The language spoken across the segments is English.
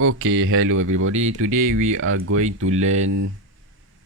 Okay, hello everybody. Today we are going to learn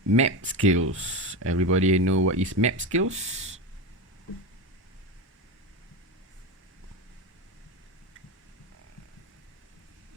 map skills. Everybody know what is map skills?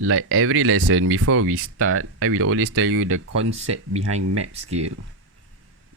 Like every lesson, before we start, I will always tell you the concept behind map skill.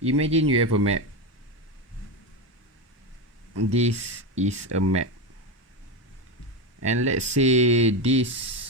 Imagine you have a map. This is a map. And let's say this,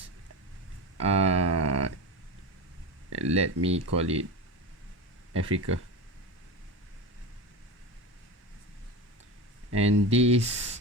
let me call it Africa. And this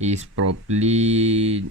is probably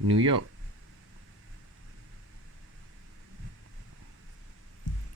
New York.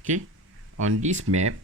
Okay, on this map,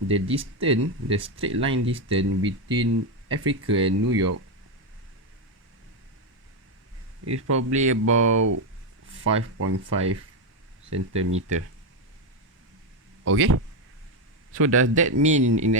the distance, the straight line distance between Africa and New York is probably about 5.5 centimeter. Okay, so does that mean in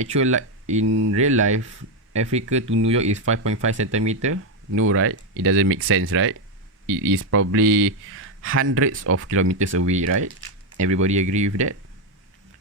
real life Africa to New York is 5.5 centimeter? No, right? It doesn't make sense, right? It is probably hundreds of kilometers away, right? Everybody agree with that?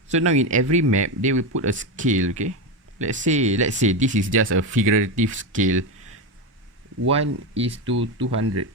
So now in every map they will put a scale. Okay, let's say this is just a figurative scale, 1:200.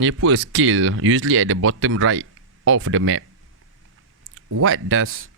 They put a scale usually at the bottom right of the map. What does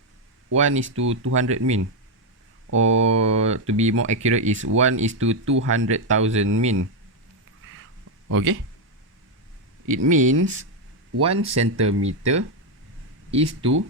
1:200 mean? Or to be more accurate is 1:200,000 mean. Okay, it means 1 centimeter is to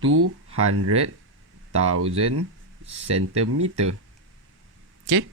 200,000 centimeter. Okay,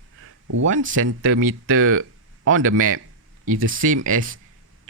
1 centimeter on the map is the same as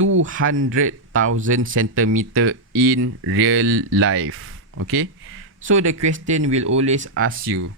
200,000 centimeter in real life. Okay, so the question will always ask you,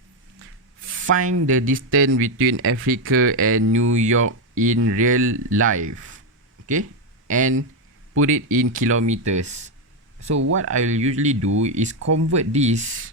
find the distance between Africa and New York in real life. Okay, and put it in kilometers. So what I will usually do is convert this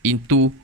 into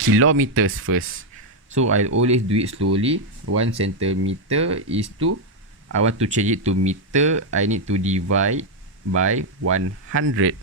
kilometers first. So I always do it slowly. 1 centimeter is to, I want to change it to meter, I need to divide by 100.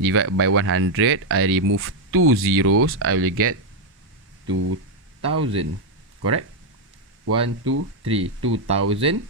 Divide by 100, I remove 2 zeros, I will get 2000. Correct? 1, 2, 3. 2000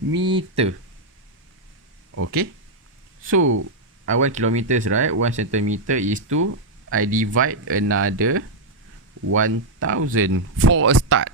meter. Okay? So, I want kilometers, right? 1 centimeter is to, I divide another 1000 for a start.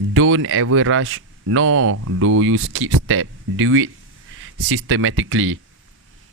Don't ever rush, nor do you skip step. Do it systematically.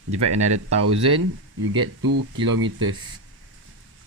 Divide another 1000, you get 2 kilometers.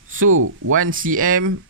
So 1 cm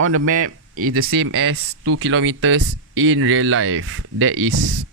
on the map is the same as 2 kilometers in real life. That is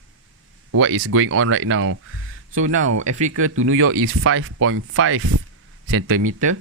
what is going on right now. So now Africa to New York is 5.5 centimeter.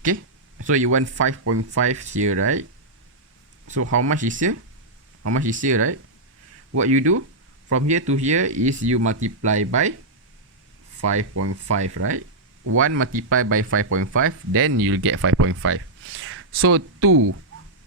Okay, so you want 5.5 here, right? So how much is here? How much is here, right? What you do from here to here is you multiply by 5.5, right? 1 multiplied by 5.5, then you'll get 5.5. So 2,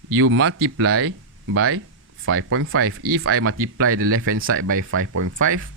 you multiply by 5.5. If I multiply the left hand side by 5.5,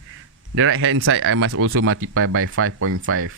the right hand side I must also multiply by 5.5.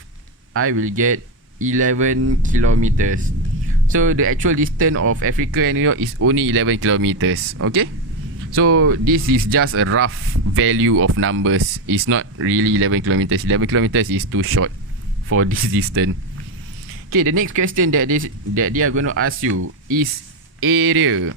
I will get 11 kilometers. So the actual distance of Africa and New York is only 11 kilometers. Okay, so this is just a rough value of numbers. It's not really 11 kilometers. 11 kilometers is too short for this distance. Okay, the next question that they are going to ask you is area.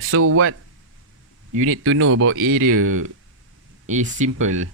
So what you need to know about area is simple.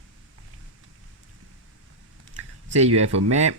Say you have a map.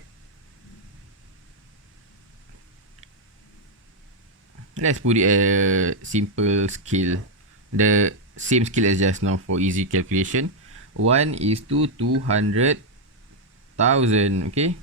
Let's put it a simple scale. The same scale as just now for easy calculation. 1:200,000. Okay.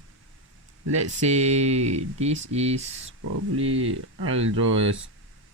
Let's say this is probably, I'll draw a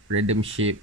random shape.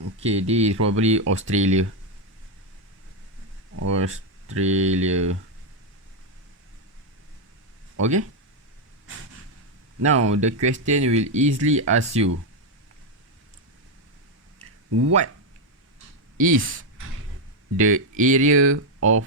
Okay, this is probably Australia. Okay. Now the question will easily ask you, what is the area of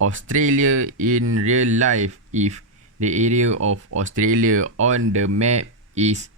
Australia in real life if the area of Australia on the map is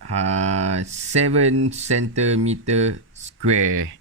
7 centimeter square.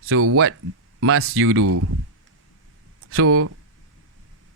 So what must you do? So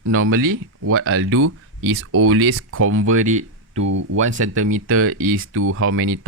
normally what I'll do is always convert it to 1 centimeter is to how many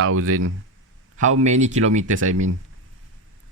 kilometers I mean.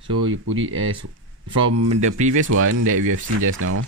So you put it as from the previous one that we have seen just now,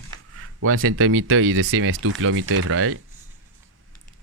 1 centimeter is the same as 2 kilometers, right?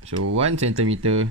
So 1 centimeter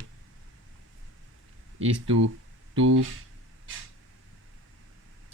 is to 2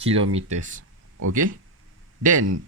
kilometers. Okay? Then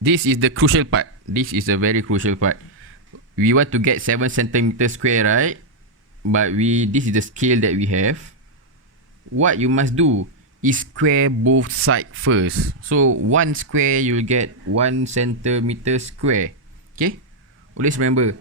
this is the crucial part. This is a very crucial part. We want to get 7 centimeter square, right? But this is the scale that we have. What you must do is square both sides first. So 1 square you will get 1 centimeter square. Okay? Always remember,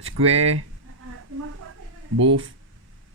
square both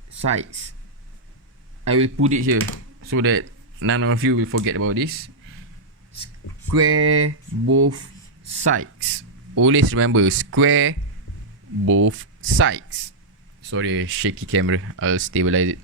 sides. I will put it here so that none of you will forget about this. Square both sides. Always remember, square both sides. Sorry, shaky camera. I'll stabilize it.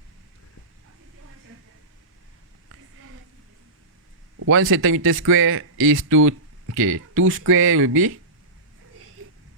1 centimeter square is 2. Okay, 2 square will be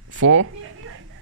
4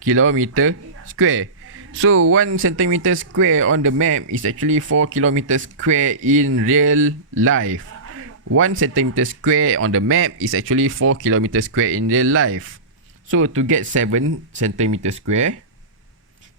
kilometer square. So 1 centimeter square on the map is actually 4 kilometer square in real life. 1 centimeter square on the map is actually 4 kilometer square in real life. So to get 7 centimeter square,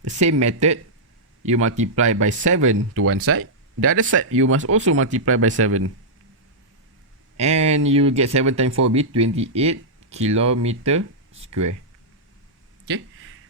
the same method, you multiply by 7 to one side. The other side, you must also multiply by 7. And you will get 7 times 4 be 28 kilometer square. Okay.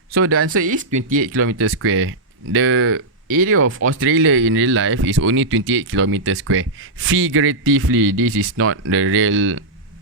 So the answer is 28 kilometer square. The area of Australia in real life is only 28 kilometer square. Figuratively, this is not the real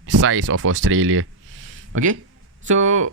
size of Australia. Okay. So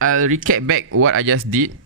I'll recap back what I just did.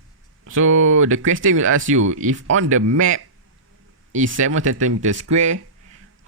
So the question will ask you, if on the map is 7 centimeter square,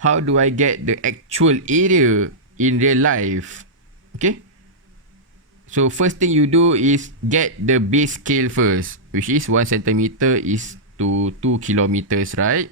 how do I get the actual area in real life? Okay. So first thing you do is get the base scale first, which is 1 centimeter is to 2 kilometers, right?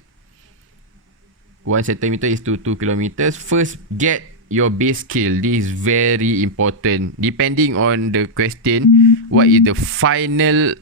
1 centimeter is to 2 kilometers. First, get your base scale. This is very important. Depending on the question, what is the final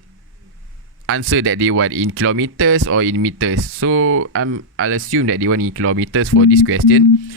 answer that they want, in kilometers or in meters? So I'll assume that they want in kilometers for this question.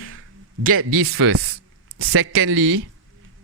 Get this first. Secondly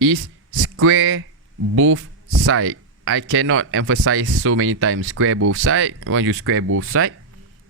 is square both side. I cannot emphasize so many times. Square both side. Once you square both side,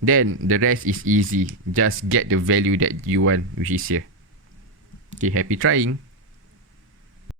then the rest is easy. Just get the value that you want, which is here. Okay, happy trying.